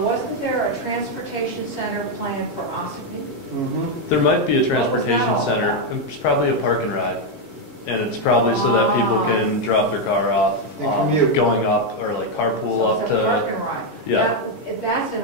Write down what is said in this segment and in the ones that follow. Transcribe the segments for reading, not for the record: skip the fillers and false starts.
Wasn't there a transportation center planned for Ossipee? Mm-hmm. There might be a transportation center. It's probably a park and ride. And it's probably so that people can drop their car off, going up, or like carpool So up it's to. a park and ride. Yeah. That's the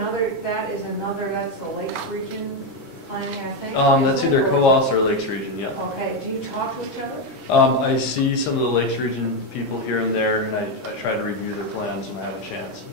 Lakes Region planning, I think? That's either co-ops or Lakes Region, yeah. Okay, do you talk to each other? I see some of the Lakes Region people here and there, and I try to review their plans when I have a chance.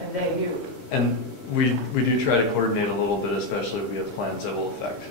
And they do? And we do try to coordinate a little bit, especially if we have plans that will affect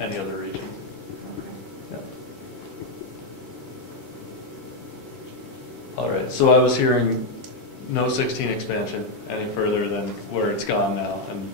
any other region. Yeah. All right, so I was hearing no 16 expansion any further than where it's gone now, and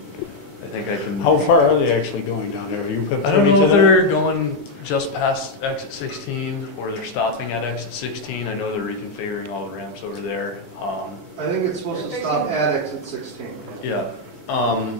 I think I can. How far are they actually going down there? You put I don't know if they're going just past exit 16 or they're stopping at exit 16. I know they're reconfiguring all the ramps over there. I think it's supposed to stop at exit 16. Yeah. They're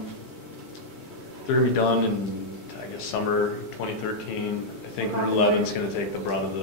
going to be done in, I guess, summer 2013. I think Route 11 is going to take the brunt of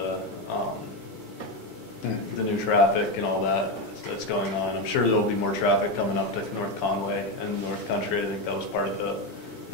the new traffic and all that that's going on. I'm sure there'll be more traffic coming up to North Conway and North Country. I think that was part of the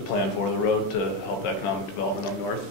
plan for the road to help economic development up north.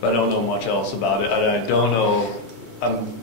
But I don't know much else about it. I don't know. I'm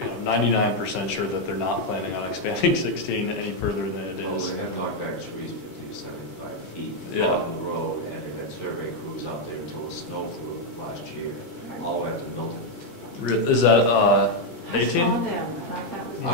99% sure that they're not planning on expanding 16 any further than it is. Oh, they have knockback trees 50 to 75 feet along the road, and they had survey crews out there until the snow flew last year, all the way up to Milton. Is that 18?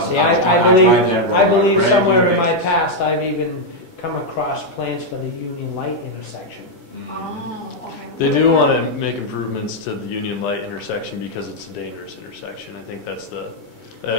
See, I believe somewhere in my past I've even come across plans for the Union Light intersection. Oh, okay. They do want to make improvements to the Union Light intersection because it's a dangerous intersection. I think that's I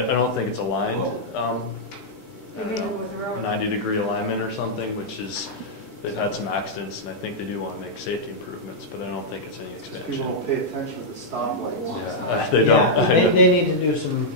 don't think it's aligned. 90-degree alignment or something, which is, they've had some accidents, and I think they do want to make safety improvements, but I don't think it's any expansion. People don't pay attention to the stoplights. Yeah, they don't. Yeah, they need to do some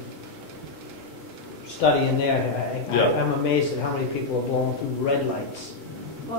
study in there. I'm amazed at how many people are blowing through red lights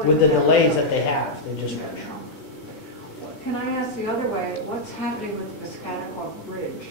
with the delays that they have. They just Can I ask the other way, what's happening with the Piscataqua Bridge?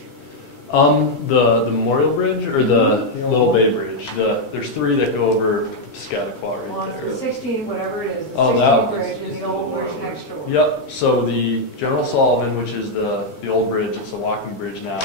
The Memorial Bridge or the Little Bay Bridge? There's three that go over Piscataqua right there. Well, it's the 16, whatever it is, the 16 bridge and the old bridge next door. Yep, so the General Sullivan, which is the old bridge, it's a walking bridge now,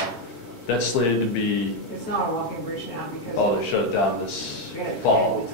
that's slated to be... It's not a walking bridge now because... Oh, they shut it down this fall.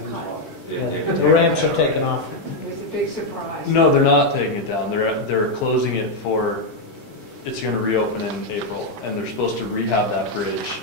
the ramps are taken off. It was a big surprise. No, they're not taking it down. They're closing it for... It's going to reopen in April, and they're supposed to rehab that bridge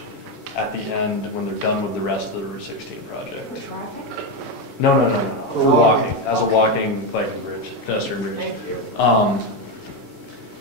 at the end when they're done with the rest of the Route 16 project. For traffic? No. For walking, as a walking biking bridge, pedestrian bridge. Thank you.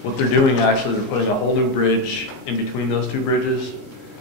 What they're doing actually, they're putting a whole new bridge in between those two bridges.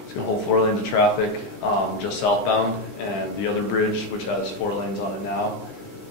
It's going to hold 4 lanes of traffic just southbound, and the other bridge, which has 4 lanes on it now,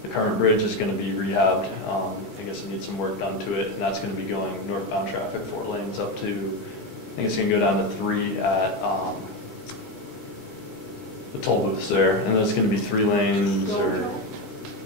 the current bridge is going to be rehabbed. I guess it needs some work done to it, and that's going to be going northbound traffic 4 lanes up to, I think it's going to go down to 3 at the toll booths there, and then it's going to be 3 lanes, or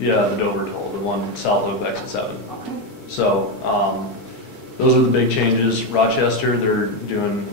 yeah, the Dover toll, the one south of exit 7. Okay. So those are the big changes. Rochester, they're doing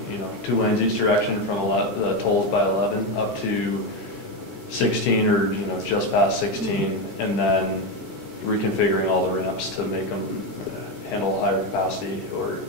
2 lanes each direction from the tolls by 11 up to 16 or just past 16, and then reconfiguring all the ramps to make them handle higher capacity or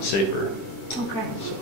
safer. Okay. So,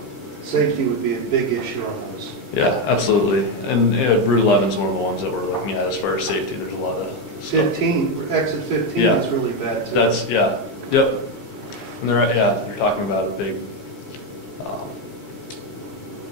Safety would be a big issue on those. yeah, absolutely. And Route 11 is one of the ones that we're looking at as far as safety. There's a lot of stuff. 15, exit 15 is really bad too. That's, yep. And you're talking about a big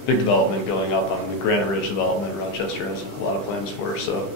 development going up on the Granite Ridge development. Rochester has a lot of plans for, so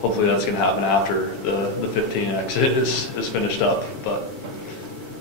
hopefully that's going to happen after the 15 exit is finished up. But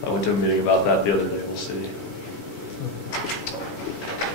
I went to a meeting about that the other day. We'll see.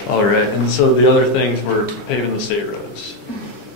All right, and so the other things were paving the state roads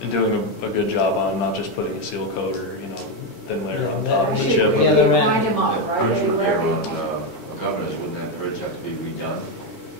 and doing a good job on not just putting a seal coat or thin layer on top of the chip. Yeah, they grind them up, right? Bridge repair on Governor's, wouldn't that bridge have to be redone?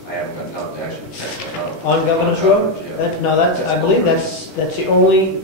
I haven't gotten out to actually check that out. On Governor's Road? Yeah. I believe that's the only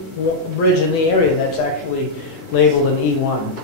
bridge in the area that's actually labeled an E1.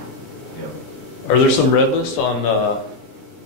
Yeah. Are there some red lists on?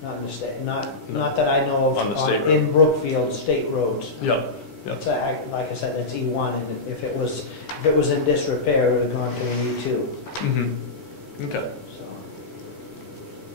Not in the state, not that I know of. On the state road. In Brookfield, state roads. Yep. Yep. So like I said, that's E1, and if it was in disrepair, it would have gone to an E2, Mm-hmm. Okay. so.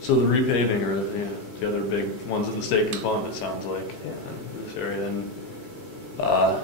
So the repaving are the other big ones that the state can fund, it sounds like, Yeah. in this area. And, all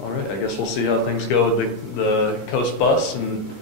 right, I guess we'll see how things go with the coast bus and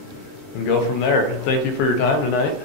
go from there. Thank you for your time tonight.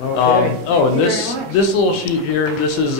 Okay. And Thank you very much. this little sheet here, this is,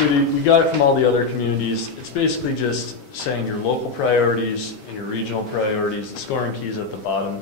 we got it from all the other communities. It's basically just saying your local priorities and your regional priorities. The scoring key is at the bottom.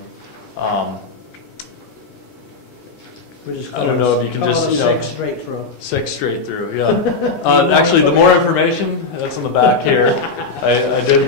We're just I don't know if you can calling just, it you know, 6 straight through. 6 straight through, yeah. Actually, the more information, that's on the back here. I did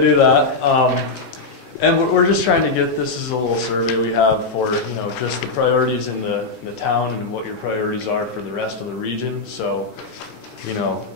do that. And we're just trying to get, this is a little survey we have for, you know, just the priorities in the town and what your priorities are for the rest of the region. So, you know,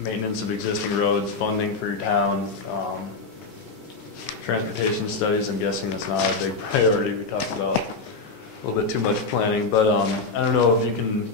maintenance of existing roads, funding for your town, transportation studies, I'm guessing that's not a big priority. We talked about a little bit too much planning, but I don't know if you can,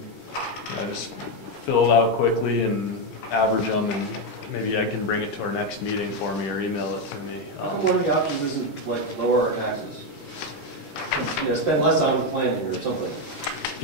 you know, just fill it out quickly and average them, and maybe I can bring it to our next meeting for me or email it to me. One of the options isn't like lower our taxes. You know, spend less on planning or something.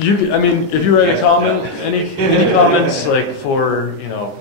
I mean, if you write a comment, any comments like for, you know,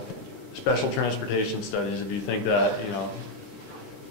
special transportation studies, if you think that, you know,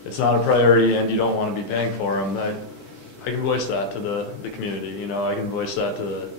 it's not a priority and you don't want to be paying for them, I can voice that to the community. You know, I can voice that to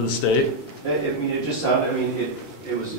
the state. I mean, it just sounded, I mean, it was,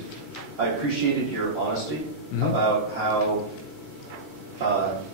I appreciated your honesty about how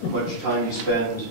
much time you spend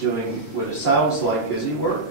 doing what it sounds like busy work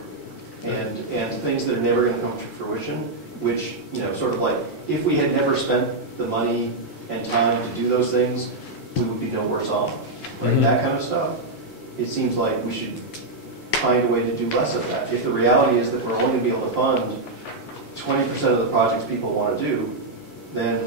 and things that are never going to come to fruition, which, you know, sort of like, if we had never spent the money and time to do those things, we would be no worse off. Like that kind of stuff. It seems like we should find a way to do less of that. If the reality is that we're only going to be able to fund 20% of the projects people want to do, then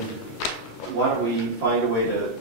why don't we find a way to,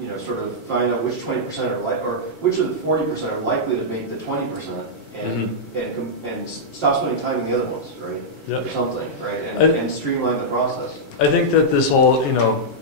you know, sort of find out which 20% are like, or which of the 40% are likely to make the 20%, and stop spending time in the other ones, right? Yep. Or something, right? And streamline the process. I think that this whole, you know,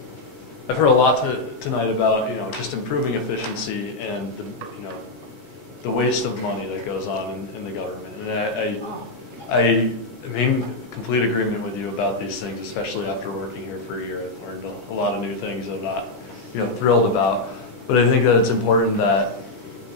I've heard a lot tonight about, you know, just improving efficiency and the waste of money that goes on in the government. And I am in complete agreement with you about these things, especially after working here for a year. I've learned a lot of new things I'm not, you know, thrilled about. But I think that it's important that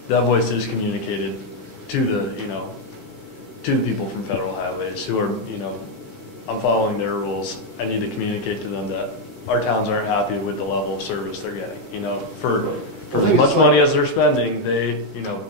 that voice is communicated to the, you know, to the people from Federal Highways who are, you know, I'm following their rules. I need to communicate to them that our towns aren't happy with the level of service they're getting. You know, for as much money as they're spending, they, you know,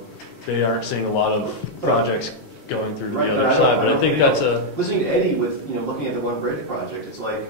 they aren't seeing a lot of projects going through to the other side. But I think that's a... Listening to Eddie with, you know, looking at the One Bridge project, it's like,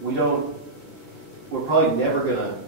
we're probably never going to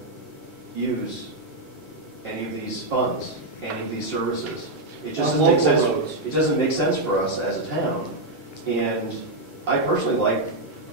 use any of these funds, any of these services. It just doesn't make sense. It doesn't make sense for us as a town. And I personally like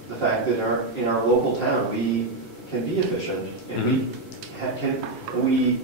the fact that in our local town we can be efficient and we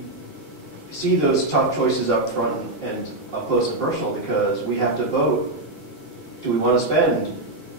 see those tough choices up front and up close and personal, because we have to vote. Do we want to spend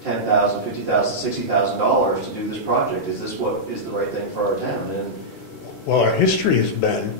$10,000, $50,000, $60,000 to do this project? Is this what is the right thing for our town? And well, our history has been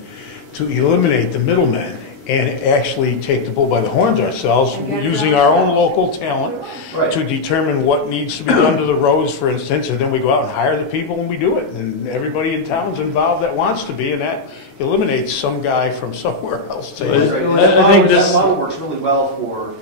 to eliminate the middlemen and actually take the bull by the horns ourselves, using our own local talent to determine what needs to be done to the roads, for instance, and then we go out and hire the people and we do it. And everybody in town's involved that wants to be, and that eliminates some guy from somewhere else. I think that model works really well for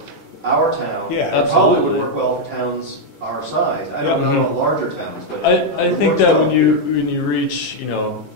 our town. Yeah, it probably would work well for towns our size. I don't know about larger towns, but I think that when you reach, you know,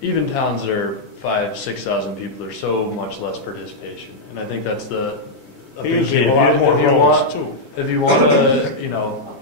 even towns that are 5,000, 6,000 people, there's so much less participation, and I think that's a big key. A lot more roads too. If you want to, you know,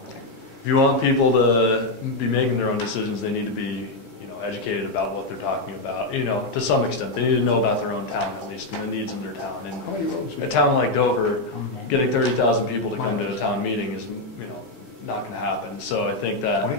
if you want people to be making their own decisions, they need to be, you know, educated about what they're talking about. You know, to some extent, they need to know about their own town at least and the needs in their town. And a town like Dover, getting 30,000 people to come to a town meeting is, you know, not going to happen. So I think that,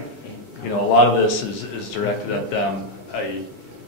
you know, a lot of this is directed at them. I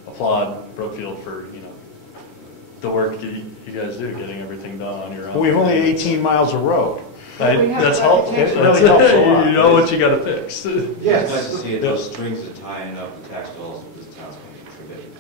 applaud Brookfield for, you know, the work you guys do, getting everything done on your own. We have only 18 miles of road. That's helpful. It really helps a lot. You know what you gotta fix. It's nice to see it, those strings that tie up the tax dollars that this town's going to contribute.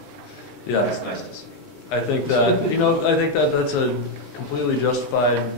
Yeah. That's nice to see. I think that, I think that that's a completely justified,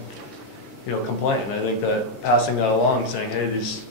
complaint. I think that passing that along, saying, hey, these,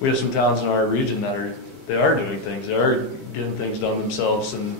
we have some towns in our region that they are doing things, they are getting things done themselves, and,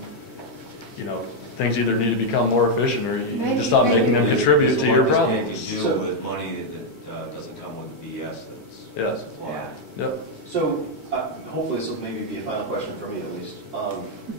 things either need to become more efficient or you need to stop making them contribute to your problem. There's a lot of with money that doesn't come with BS that's flawed. Yep. So hopefully this will maybe be a final question for me at least.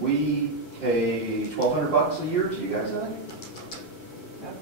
We pay $1,200 a year to you guys, I think?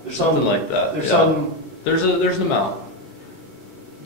There's Something like that. There's There's an amount.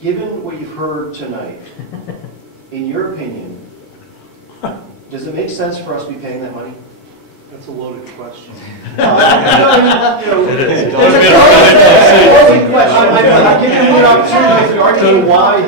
Given what you've heard tonight, in your opinion, does it make sense for us to be paying that money? That's a loaded question. It is. I'm giving you an opportunity to argue why.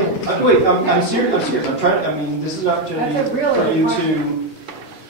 Wait, I'm serious. I'm trying. This is an opportunity That's a really for you good to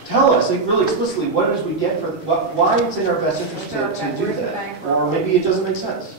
tell us, like, really explicitly, what it is we get for why it's in our best interest to do that, or maybe it doesn't make sense.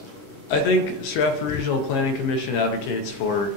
I think Stratford Regional Planning Commission advocates for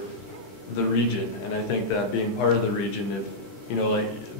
the region, and I think that being part of the region, if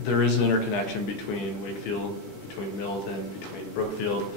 there is an interconnection between Wakefield, between Middleton, between Brookfield,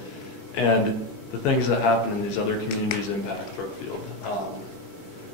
and the things that happen in these other communities impact Brookfield.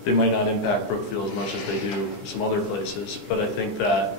They might not impact Brookfield as much as they do some other places, but I think that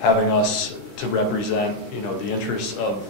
having us to represent, the interests of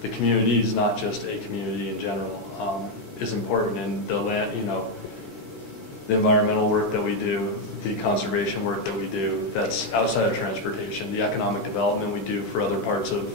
the communities, not just a community in general, is important. And the land, the environmental work that we do, the conservation work that we do, that's outside of transportation, the economic development we do for other parts of,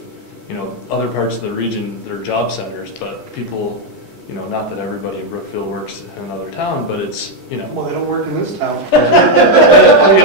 other parts of the region that are job centers, but people, not that everybody in Brookfield works in another town, but it's, Well, they don't work in this town. that's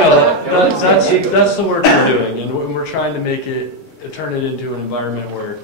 the work we're doing, and we're trying to make turn it into an environment where,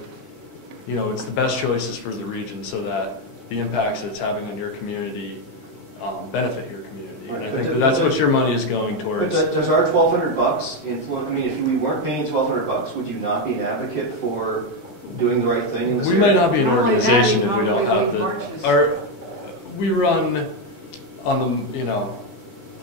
it's the best choices for the region, so that the impacts that it's having on your community benefit your community. And I think that's what your money is going towards. But does our $1,200 influence? If we weren't paying $1,200, would you not be an advocate for doing the right thing in this area? Might not be an organization if we don't have we run on the, on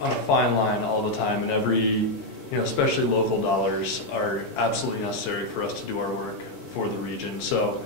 a fine line all the time, and every, especially local dollars are absolutely necessary for us to do our work for the region. So,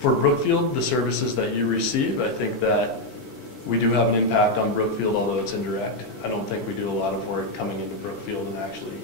for Brookfield, the services that you receive, I think that we do have an impact on Brookfield, although it's indirect. I don't think we do a lot of work coming into Brookfield and actually,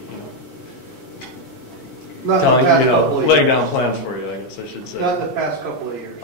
laying down plans for you, I guess I should say. Not in the past couple of years.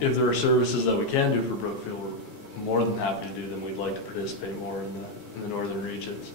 If there are services that we can do for Brookfield, we're more than happy to do them. We'd like to participate more in the northern regions.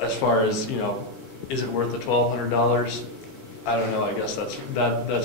As far as, is it worth the $1,200? I don't know. I guess that's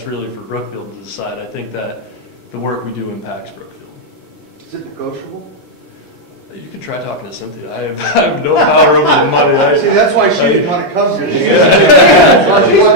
really for Brookfield to decide. I think that the work we do impacts Brookfield. Is it negotiable? You can try talking to Cynthia. I have no power over the money. See, that's why she didn't want to come here. She's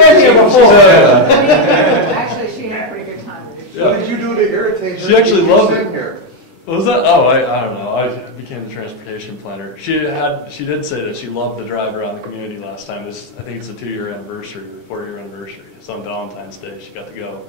been here before. Actually, she had a pretty good time. What did you do to irritate her? She actually loved it. Here? What was that? Oh, I don't know. I became the transportation planner. She did say that she loved the drive around the community last time. I think it's a 2-year anniversary or 4-year anniversary. It's on Valentine's Day. She got to go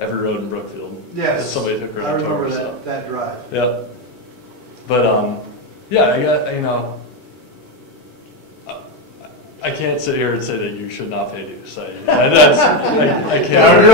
every road in Brookfield. Yes. Somebody took her I on a tour. remember that drive. Yeah. But yeah, I can't sit here and say that you should not pay dues. I can't. I cannot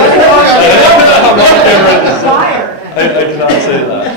say that.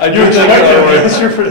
I do think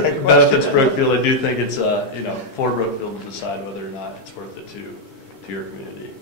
it benefits Brookfield. I do think it's for Brookfield to decide whether or not it's worth it to your community.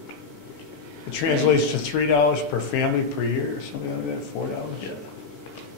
It translates to $3 per family per year, or something like that, $4. Yeah.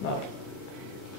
No.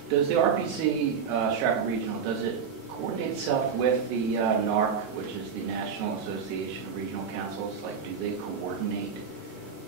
Does the RPC, Stratford Regional, does it coordinate itself with the NARC, which is the National Association of Regional Councils? Like, do they coordinate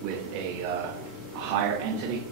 with a higher entity?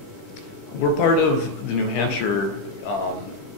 We're part of the New Hampshire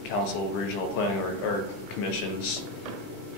Council of Regional Planning or commissions,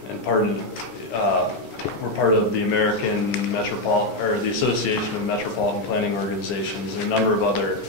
and we're part of the American the Association of Metropolitan Planning Organizations, and a number of other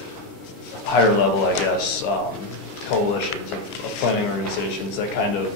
higher level, I guess, coalitions of planning organizations that kind of